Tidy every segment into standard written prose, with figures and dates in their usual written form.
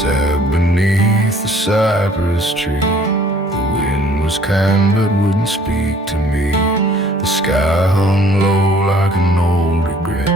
Sat beneath the cypress tree. The wind was kind but wouldn't speak to me. The sky hung low like an old regret,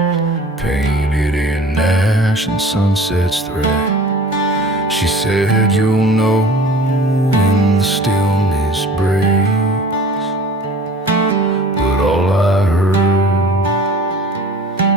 painted in ash and sunset's thread. She said, you'll know when the stillness breaks. But all I heard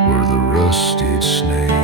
were the rusted snakes.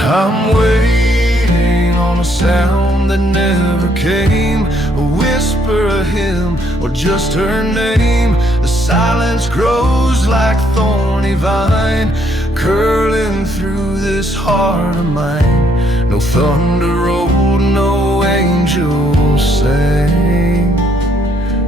I'm waiting on a sound that never came, a whisper, a hymn, or just her name. The silence grows like thorny vine, curling through this heart of mine. No thunder rolled, no angels sang.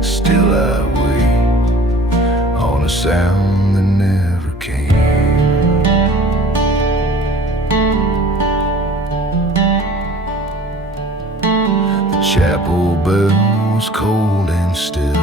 Still I wait on a sound that never came. The chapel bell was cold and still,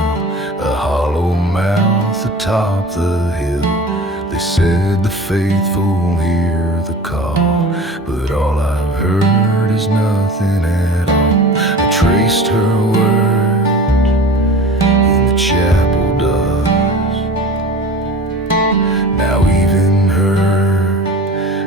a hollow mouth atop the hill. They said the faithful hear the call, but all I've heard is nothing at all. I traced her word in the chapel dust. Now even her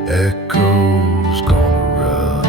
echo's gonna rust.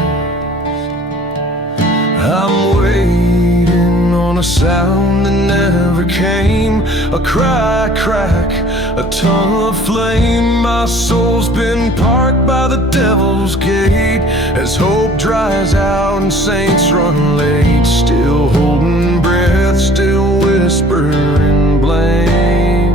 I'm waiting on a sound that never came, a cry, a crack, a tongue of flame. My soul's been parked by the devil's gate, as hope dries out and saints run late. Still holding breath, still whispering blame.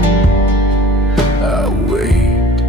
I wait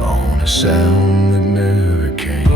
on a sound that never came.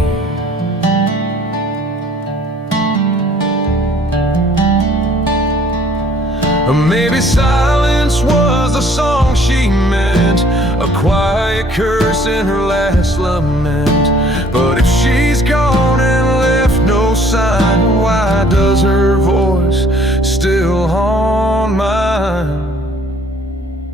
Or maybe silence was the song she meant, a quiet curse in her last lament. But if she's gone and left no sign, why does her voice still haunt mine?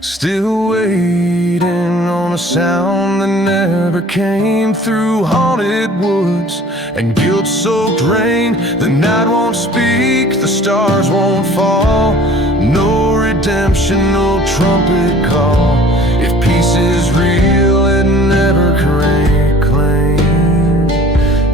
Still waiting on a sound that never came, through haunted woods and guilt-soaked rain. The night won't speak, the stars won't fall, no redemption, no trumpet call. If peace is real, it never claimed.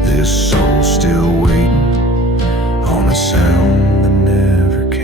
This soul's still waiting on a sound that never came.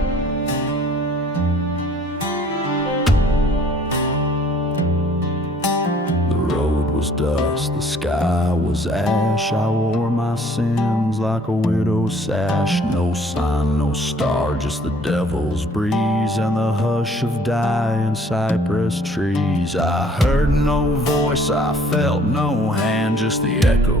Dust, the sky was ash. I wore my sins like a widow's sash. No sign, no star, just the devil's breeze and the hush of dying cypress trees. I heard no voice, I felt no hand, just the echo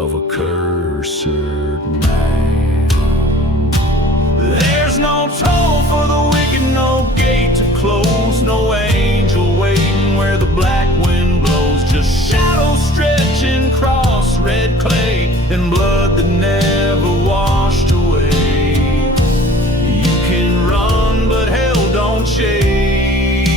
of a cursed man. There's no toll for the wicked, no gate to close, no angel waiting where the black wind blows. Just shadows stretching across red clay and blood that never washed away. You can run, but hell don't chase.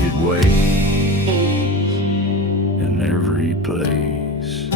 It waits in every place.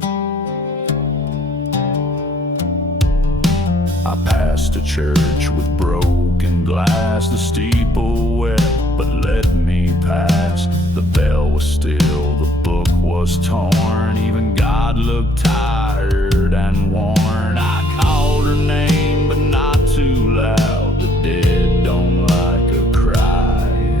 I passed a church with broken glass, the steeple wept but let me pass. The bell was still, the book was torn, even God looked tired and worn. I called her name but not too loud, the dead don't like a crying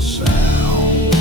sound.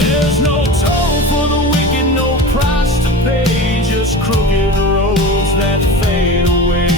There's no toll for the wicked, no price to pay, just crooked roads that fade away.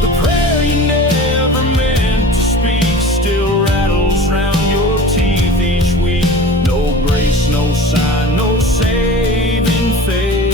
The prayer you never meant to speak still rattles round your teeth each week. No grace, no sign, no saving faith.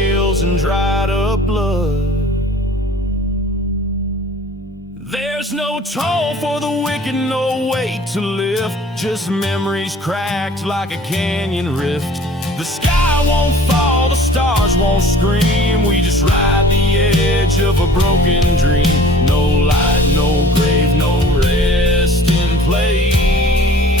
no toll for the wicked, no weight to lift, just memories cracked like a canyon rift. The sky won't fall, the stars won't scream, we just ride the edge of a broken dream. No light, no grave, no resting place,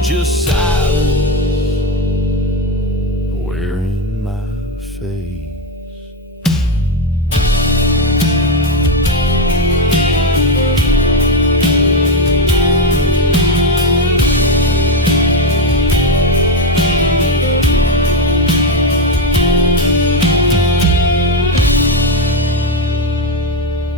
just silence wearing my face.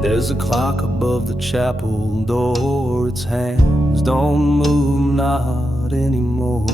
There's a clock above the chapel door. Its hands don't move, not anymore.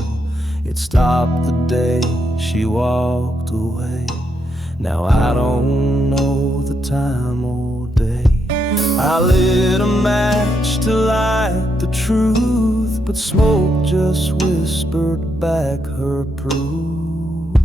It stopped the day she walked away. Now I don't know the time or day. I lit a match to light the truth, but smoke just whispered back her proof.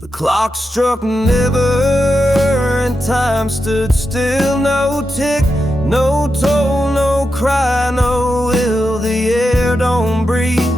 The clock struck never, and time stood still. No tick, no toll, no cry, no will. The air don't breathe,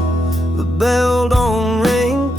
the bell don't ring.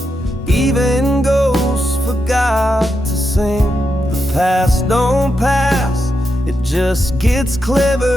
Even ghosts forgot to sing. The past don't pass, it just gets clever.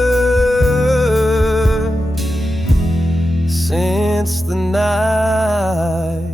Since the night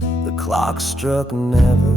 the clock struck never.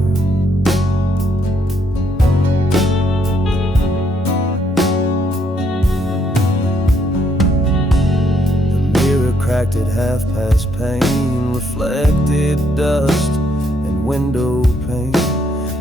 The mirror cracked at half past pain, reflected dust and window pane.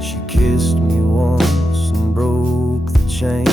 She kissed me once and broke the chain.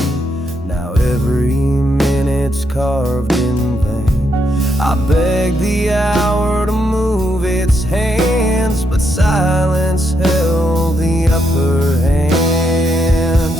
Now every minute's carved in vain. I begged the hour to move its hands, but silence held the upper hand.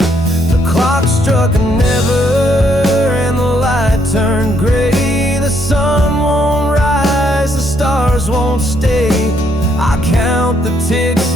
The clock struck never, and the light turned gray. The sun won't rise, the stars won't stay. I count the ticks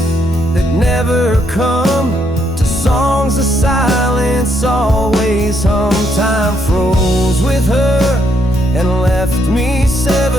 that never come to songs of silence always hum. Time froze with her and left me severed,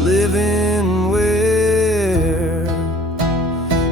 living where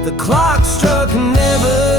the clock struck never.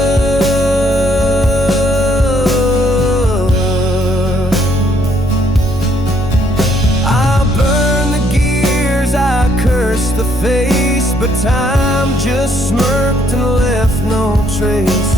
I burned the gears, I cursed the face, but time just smirked and left no trace.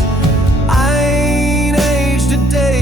I ain't aged a day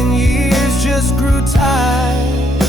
in years, just grew tired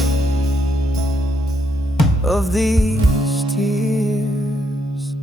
of these tears.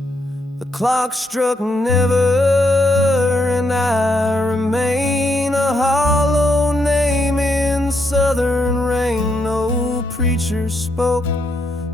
The clock struck never, and I remain a hollow name in southern rain. No preacher spoke,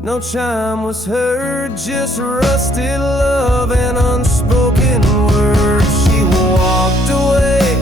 no chime was heard, just rusted love and unspoken words. She walked away,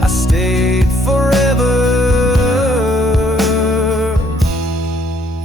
I stayed forever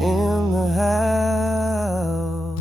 in the house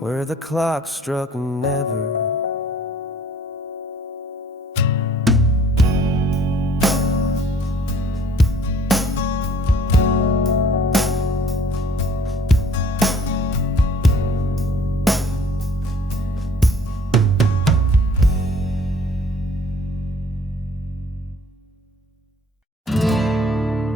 where the clock struck never.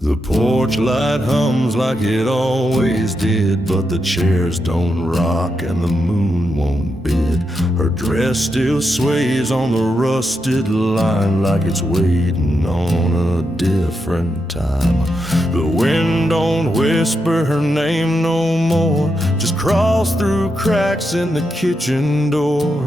The porch light hums like it always did, but the chairs don't rock and the moon won't bid. Her dress still sways on the rusted line like it's waiting on a different time. The wind don't whisper her name no more, just crawls through cracks in the kitchen door.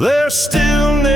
There's stillness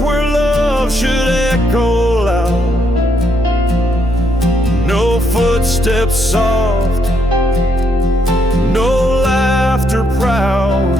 where love should echo loud. No footsteps soft, no laughter proud.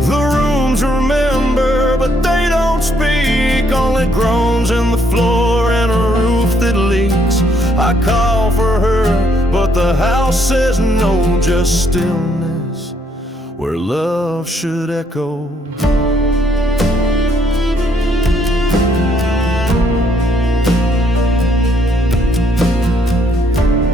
The rooms remember, but they don't speak. Only groans in the floor and a roof that leaks. I call for her, but the house says no. Just stillness where love should echo.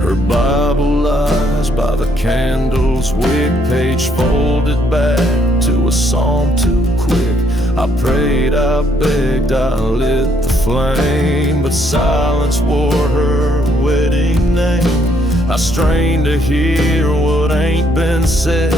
Her Bible lies by the candle's wick, page folded back to a psalm too quick. I prayed, I begged, I lit the flame, but silence wore her wedding name. I strained to hear what ain't been said,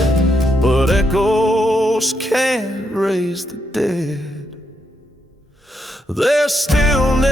but echoes can't raise the dead. There's stillness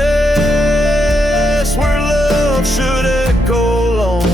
where love should echo long.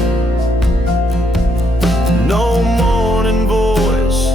No morning voice,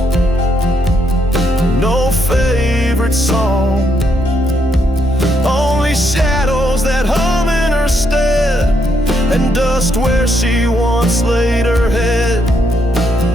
no favorite song, only shadows that hum in her stead, and dust where she once laid her head.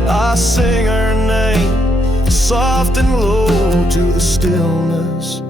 I sing her name, soft and low, to the stillness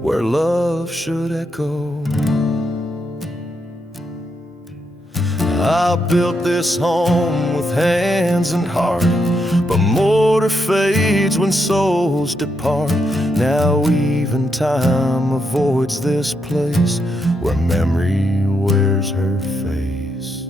where love should echo. I built this home with hands and heart, but mortar fades when souls depart. Now even time avoids this place where memory wears her face.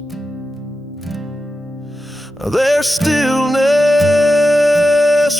There's stillness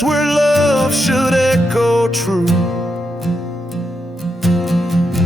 where love should echo true.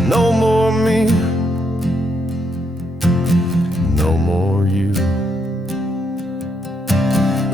No more me, no more you.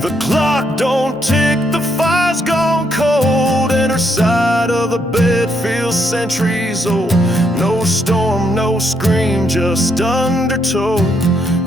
The clock don't tick, the fire's gone cold, and her side of the bed feels centuries old. No storm, no scream, just undertow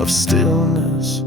of stillness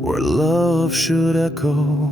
where love should echo.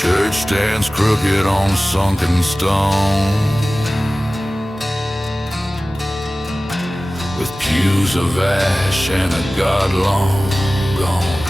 Church stands crooked on sunken stone, with pews of ash and a God long gone.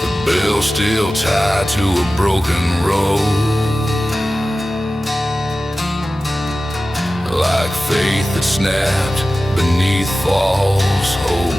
The bell still tied to a broken road, like faith that snapped beneath false hope.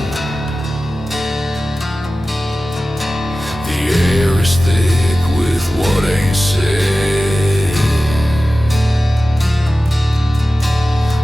The air is thick with what ain't said.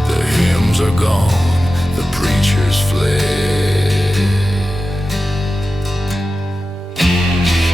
The hymns are gone, the preachers fled.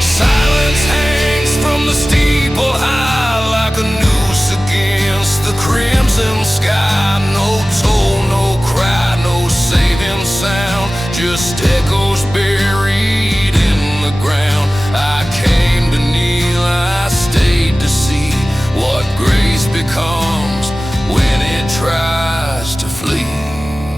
Silence hangs from the steeple high like a noose against the crimson sky. No toll, no cry, no saving sound, just echoes buried in the ground. I came to kneel, I stayed to see what grace becomes when it tries to flee.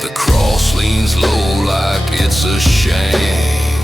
The cross leans low like it's a shame,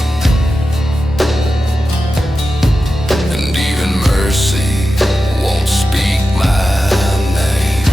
and even mercy won't speak my name.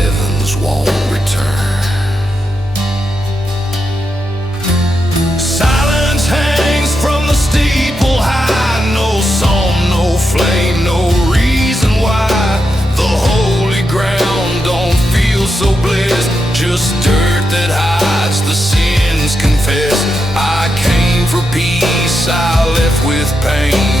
so blessed, just dirt that hides the sins confessed. I came for peace, I left with pain,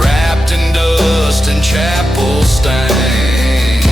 wrapped in dust and chapel stain.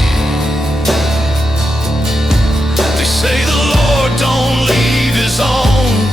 They say the Lord don't leave his own,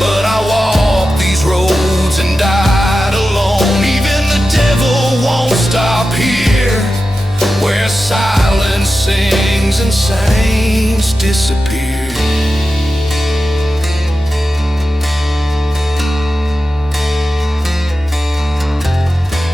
but I walked these roads and died alone. Even the devil won't stop here, where silence sings and saints disappear.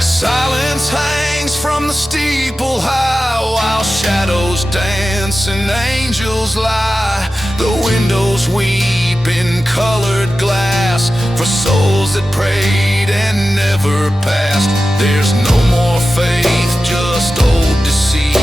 Silence hangs from the steeple high, while shadows dance and angels lie. The windows weep in colored glass for souls that prayed and never passed. There's no more faith, just old deceit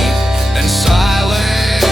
and silence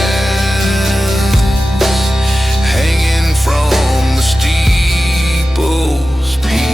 hanging from the steeple's peak.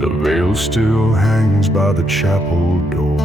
The veil still hangs by the chapel door,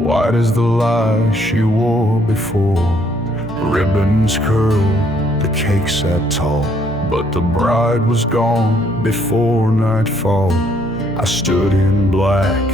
white as the lie she wore before. Ribbons curled, the cake sat tall, but the bride was gone before nightfall. I stood in black,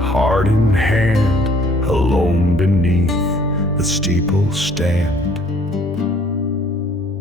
heart in hand, alone beneath the steeple stand.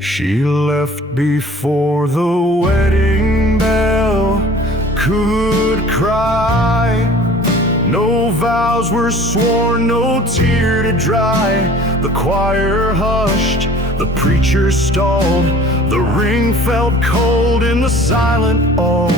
She left before the wedding bell could cry. No vows were sworn, no tear to dry. The choir hushed, the preacher stalled. The ring felt cold in the silent awe.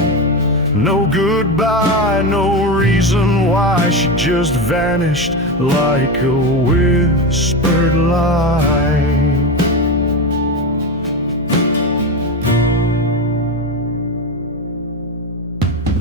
No goodbye, no reason why. She just vanished like a whispered lie.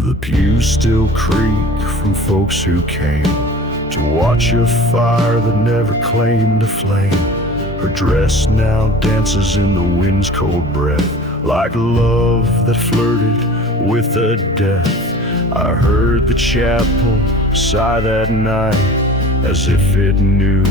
The pews still creak from folks who came to watch a fire that never claimed a flame. Her dress now dances in the wind's cold breath, like love that flirted with a death. I heard the chapel sigh that night, as if it knew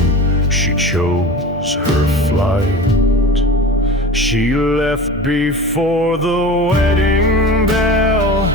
she chose her flight. She left before the wedding bell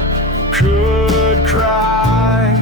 could cry.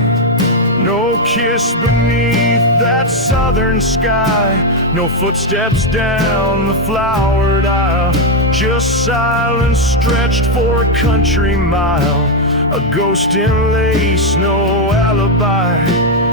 No kiss beneath that southern sky, no footsteps down the flowered aisle, just silence stretched for a country mile. A ghost in lace, no alibi.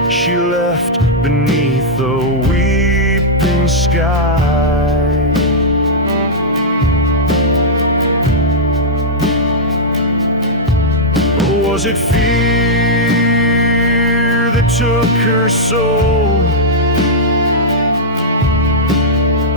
She left beneath the weeping sky. Was it fear that took her soul?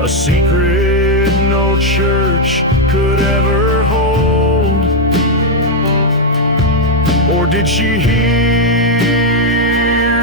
A secret no church could ever hold? Or did she hear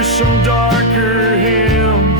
some darker hymn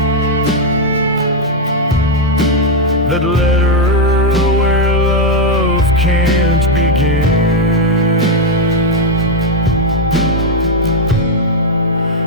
that led her where love can't begin?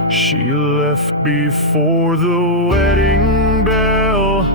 She left before the wedding bell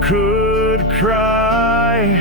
could cry.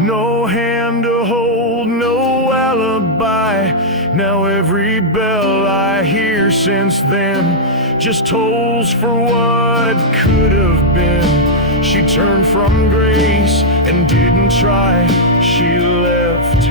No hand to hold, no alibi. Now every bell I hear since then just tolls for what could have been. She turned from grace and didn't try. She left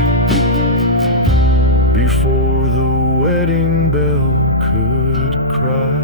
before the wedding bell could cry.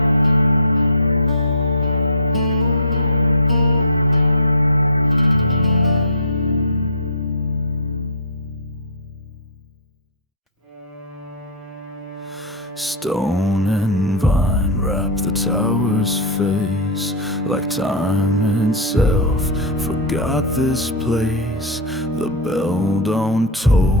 Stone and vine wrap the tower's face, like time itself forgot this place. The bell don't toll,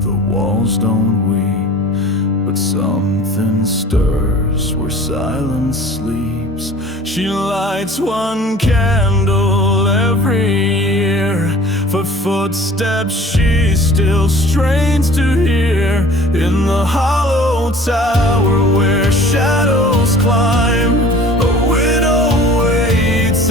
the walls don't weep, but something stirs where silence sleeps. She lights one candle every year for footsteps she still strains to hear. In the hollow tower where shadows climb, a widow waits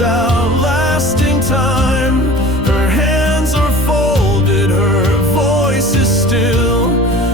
outlasting time. Her hands are folded, her voice is still,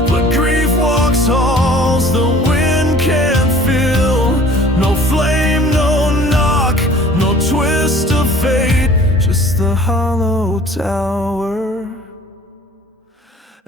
but grief walks halls the wind can't feel. No flame, no knock, no twist of fate, just the hollow tower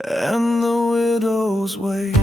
and the widow's wait.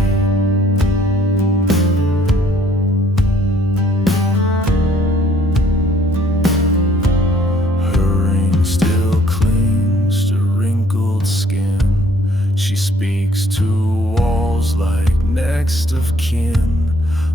Her ring still clings to wrinkled skin. She speaks to walls like next of kin.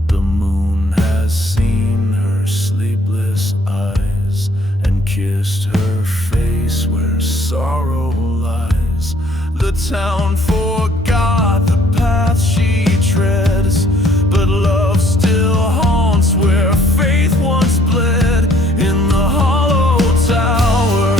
The moon has seen her sleepless eyes and kissed her face where sorrow lies. The town forgot the path she treads, but love still haunts where faith once bled. In the hollow tower,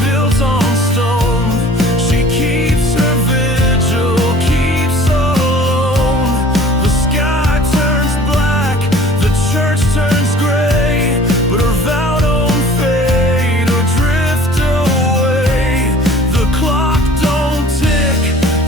built on stone, she keeps her vigil, keeps alone. The sky turns black, the church turns gray, but her vow don't fade or drift away. The clock don't tick,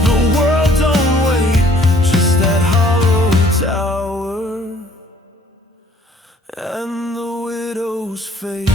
the world don't wait, just that hollow tower and the widow's fate.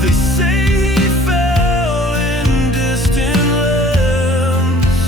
They say he fell in distant lands,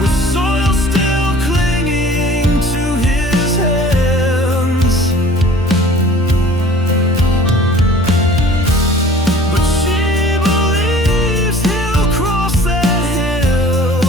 with soil still clinging to his hands. But she believes he'll cross that hill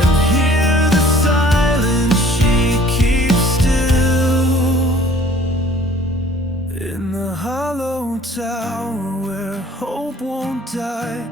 and hear the silence she keeps still. In the hollow tower where hope won't die,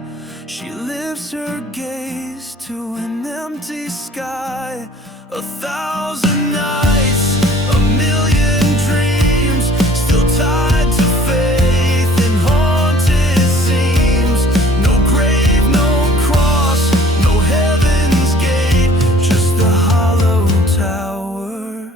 she lifts her gaze to an empty sky. 1,000 nights, a million dreams, still tied to faith and haunted seams. No grave, no cross, no heaven's gate, just the hollow tower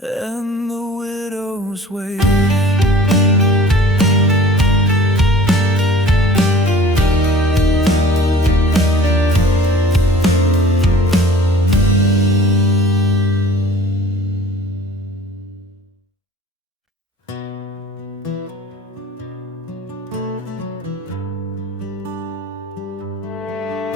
and the widow's wait.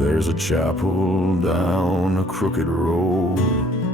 There's a chapel down a crooked road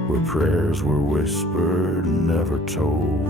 where prayers were whispered, never told.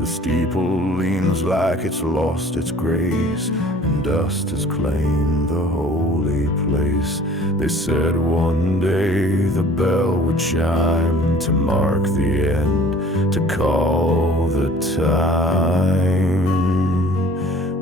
The steeple leans like it's lost its grace, and dust has claimed the holy place. They said one day the bell would chime to mark the end, to call the time.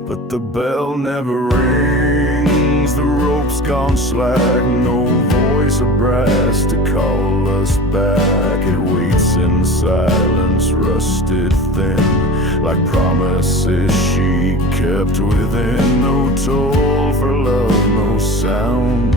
But the bell never rings, the rope's gone slack, no voice of brass to call us back. It waits in silence, rusted thin, like promises she kept within. No toll for love, no sound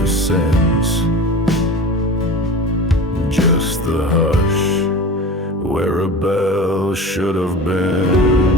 for sense, just the hush where a bell should have been.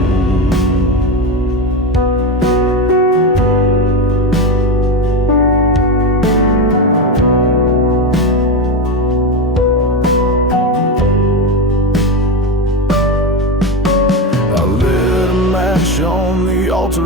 On the altar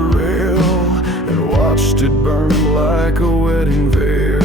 watched it burn like a wedding veil.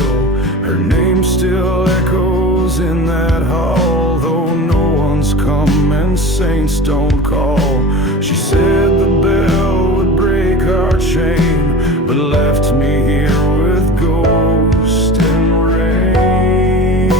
Her name still echoes in that hall, though no one's come and saints don't call. She said the bell would break our chain, but left me here with ghost and rain.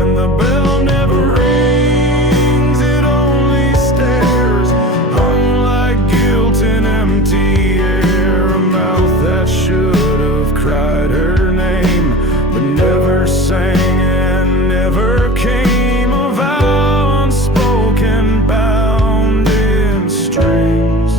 And the bell never rings, it only stares, hung like guilt in empty air. A mouth that should have cried her name, but never sang and never came. A vow unspoken, bound in strings,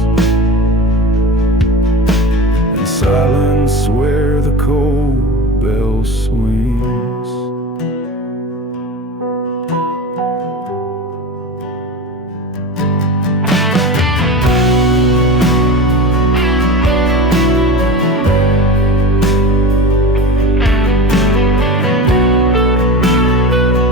and silence where the cold bell swings.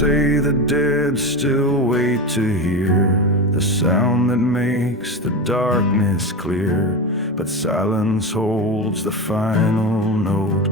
Say the dead still wait to hear the sound that makes the darkness clear, but silence holds the final note,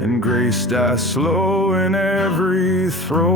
and grace dies slow in every throat.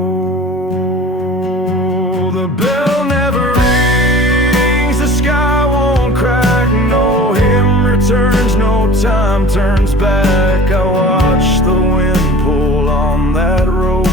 The bell never rings, the sky won't crack, no hymn returns, no time turns back. I watch the wind pull on that rope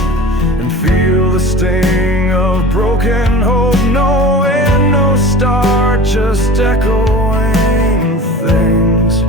and feel the sting of broken hope. No end, no start, just echoing things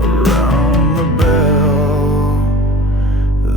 around the bell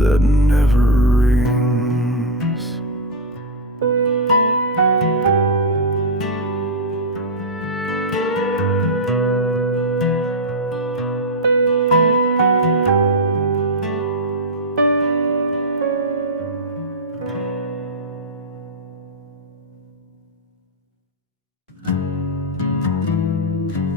that never rings.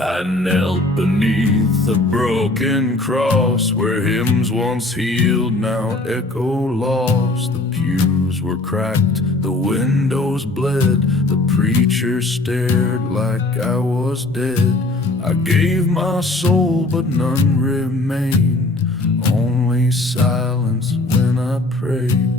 I knelt beneath a broken cross, where hymns once healed now echo lost. The pews were cracked, the windows bled, the preacher stared like I was dead. I gave my soul but none remained, only silence when I prayed.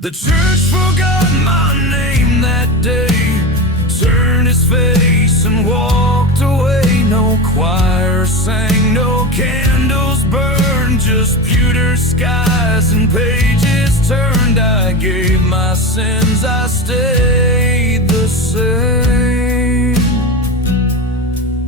The church forgot my name that day, turned his face and walked away. No choir sang, no candles burned, just pewter skies and pages turned. I gave my sins, I stayed the same,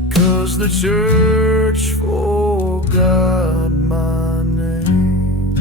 'cause the church forgot my name.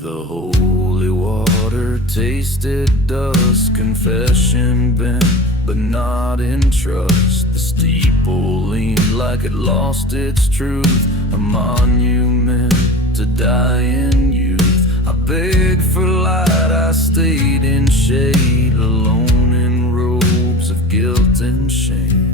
The holy water tasted dust, confession bent, but not in trust. The steeple leaned like it lost its truth, a monument to die in youth. I begged for light, I stayed in shade, alone in robes of guilt and shame.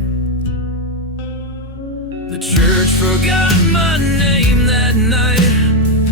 The church forgot my name that night,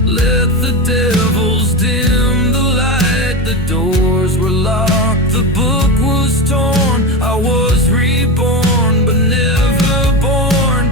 let the devils dim the light. The doors were locked, the book was torn. I was reborn, but never born.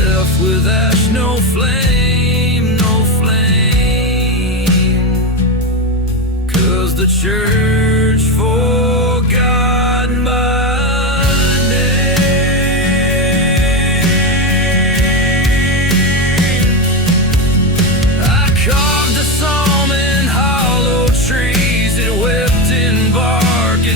Left with ash, no flame, no flame. 'Cause the church forgot my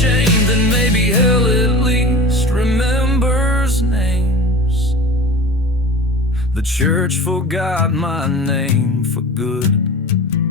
shame, then maybe hell at least remembers names. The church forgot my name for good,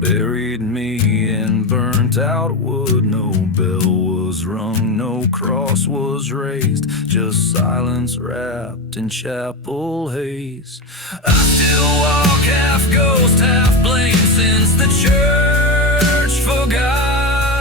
buried me in burnt out wood. No bell was rung, no cross was raised, just silence wrapped in chapel haze. I still walk half ghost, half blame, since the church forgot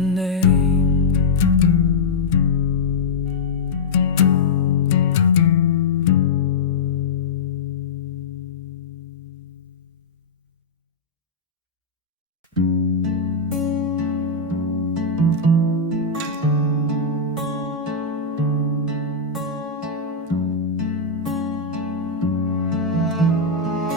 my name.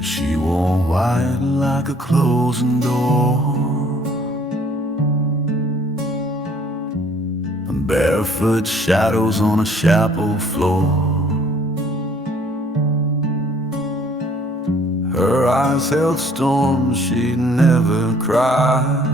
She wore white like a closing door, and barefoot shadows on a chapel floor. Her eyes held storms she'd never cried,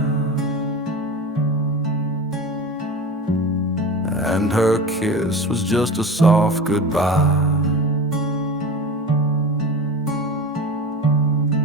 and her kiss was just a soft goodbye.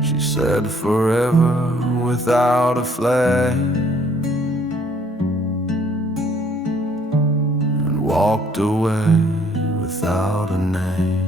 She said forever without a flame, and walked away without a name.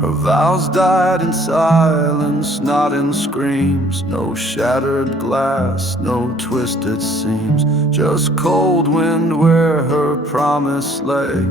Her vows died in silence, not in screams. No shattered glass, no twisted seams, just cold wind where her promise lay,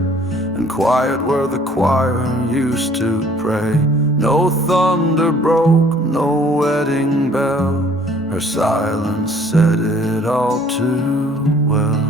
and quiet where the choir used to pray. No thunder broke, no wedding bell. Her silence said it all too well.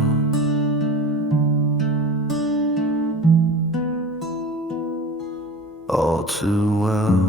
All too well.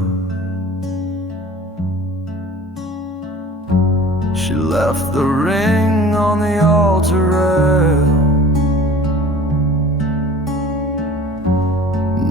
She left the ring on the altar rail,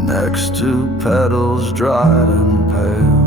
next to petals dried and pale.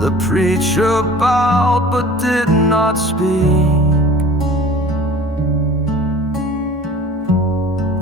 The preacher bowed but did not speak,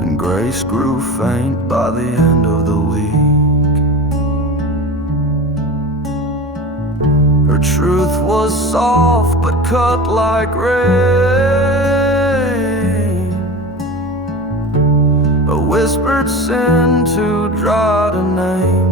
and grace grew faint by the end of the week. Her truth was soft but cut like rain, a whispered sin too dry to name.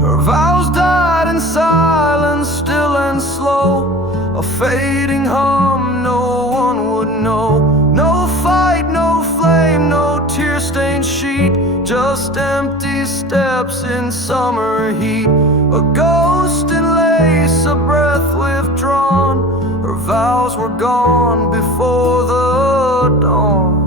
Her vows died in silence, still and slow, a fading hum no one would know. No fight, no flame, no tear-stained sheet, just empty steps in summer heat. A ghost in lace, a breath withdrawn. Her vows were gone before the dawn.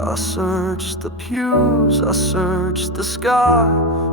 I searched the pews, I searched the sky,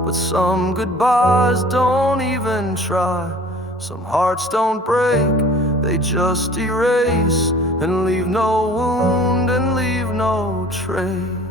but some goodbyes don't even try. Some hearts don't break, they just erase, and leave no wound and leave no trace.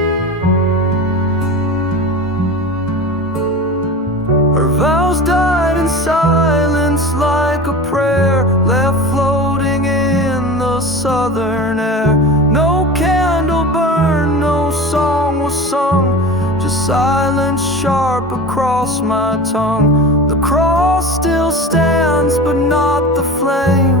Vows died in silence like a prayer, left floating in the southern air. No candle burned, no song was sung, just silence sharp across my tongue. The cross still stands but not the flame,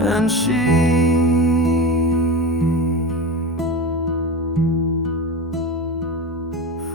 and she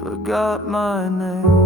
forgot my name.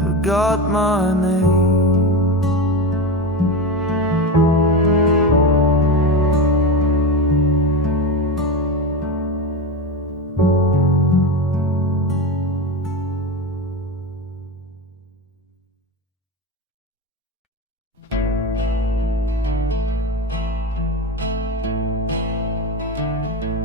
Forgot my name.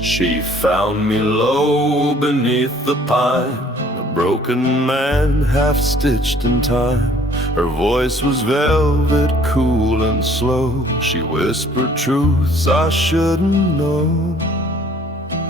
She found me low beneath the pine, a broken man half-stitched in time. Her voice was velvet, cool and slow. She whispered truths I shouldn't know.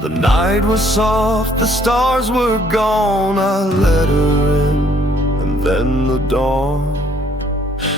The night was soft, the stars were gone. I let her in, and then the dawn.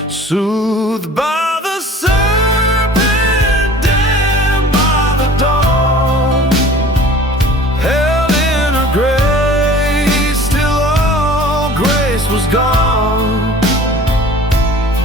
Soothed by the serpent, damned by the dawn. Held in her grace till all grace was gone.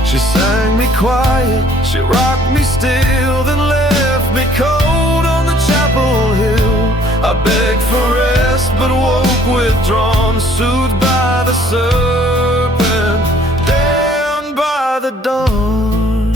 She sang me quiet, she rocked me still, then left me cold on the chapel hill. I begged for rest but woke withdrawn, soothed by the serpent, damned by the dawn.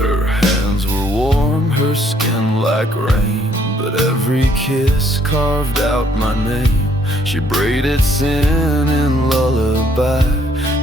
Her hands were warm, her skin like rain, but every kiss carved out my name. She braided sin in lullaby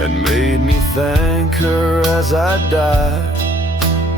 and made me thank her as I died.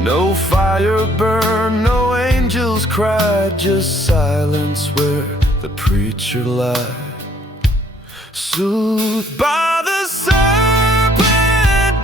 No fire burned, no angels cried, just silence where the preacher lied. Soothed by the serpent,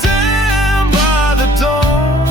damned by the dawn.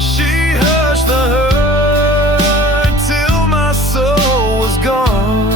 She hushed the hurt till my soul was gone.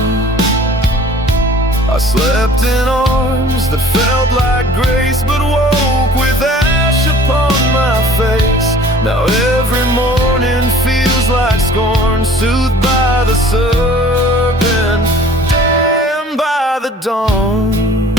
I slept in arms that felt like grace, but woke with ash upon my face. Now every morning feels like scorn, soothed by the serpent, damned by the dawn.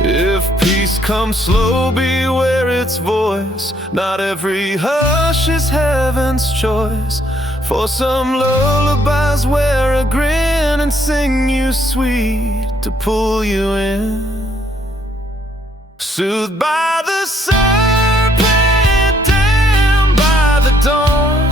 If peace comes slow, beware its voice. Not every hush is heaven's choice. For some lullabies wear a grin and sing you sweet to pull you in. Soothed by the serpent, damned by the dawn.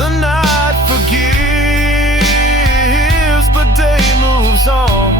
The night forgives, but day moves on.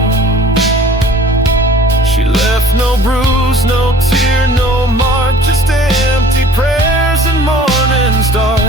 She left no bruise, no tear, no mark, just empty prayers and mornings dark.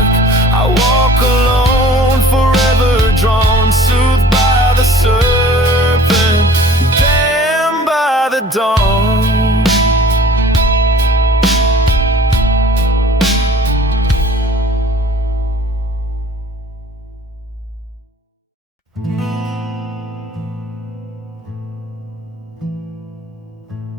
I walk alone, forever drawn, soothed by the serpent, damned by the dawn.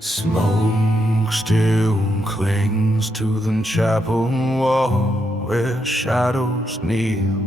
Smoke still clings to the chapel wall, where shadows kneel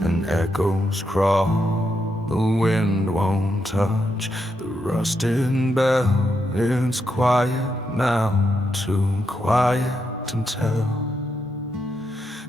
and echoes crawl. The wind won't touch the rusted bell. It's quiet now, too quiet to tell.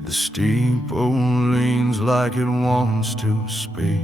The steeple leans like it wants to speak,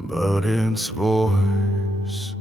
but its voice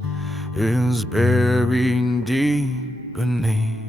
is buried deep beneath.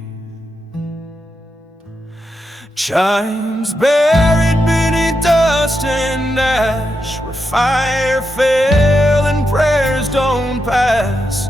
Chimes buried beneath dust and ash, where fire fell and prayers don't pass.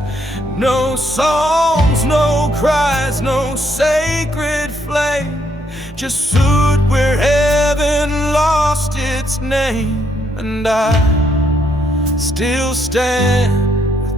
No songs, no cries, no sacred flame, just soot where heaven lost its name. And I still stand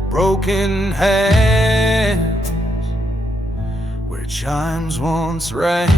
broken hands where chimes once rang,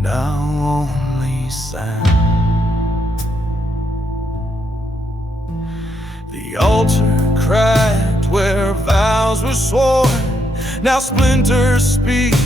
now only sound. The altar cracked where vows were sworn, now splinters speak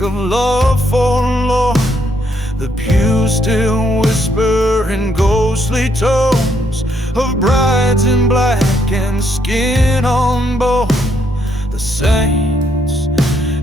of love forlorn. The pews still whisper in ghostly tones of brides in black and skin on bone. The saints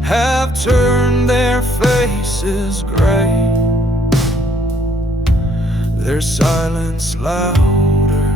have turned their faces gray, their silence louder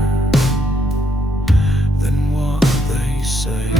than what they say.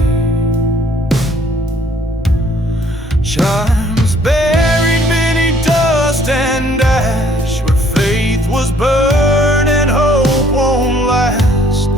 Chimes buried beneath dust and ash, where faith was burned and hope won't last.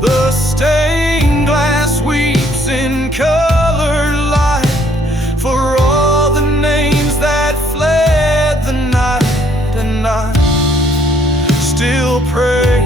The stained glass weeps in colored light for all the names that fled the night. And I still pray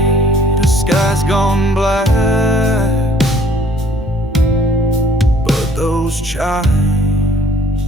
those chimes,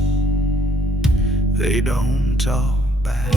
they don't talk back.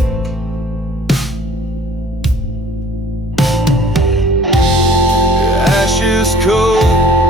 Ashes coat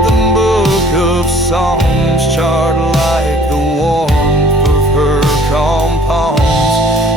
the book of songs, charred like the warmth of her calm palms.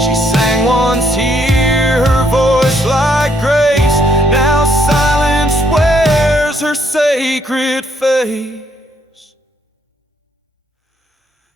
She sang once here, her voice like grace. Now silence wears her sacred face.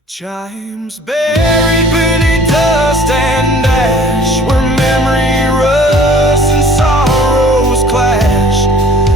Chimes buried beneath dust and ash, where memory rusts and sorrows clash.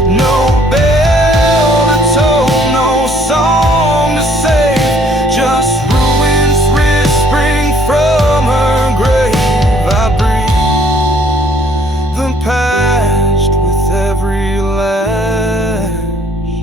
No bell to toll, no song to save, just ruins whispering from her grave. I breathe the past with every lash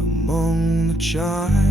among the chimes,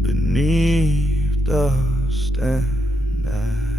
beneath dust and ash.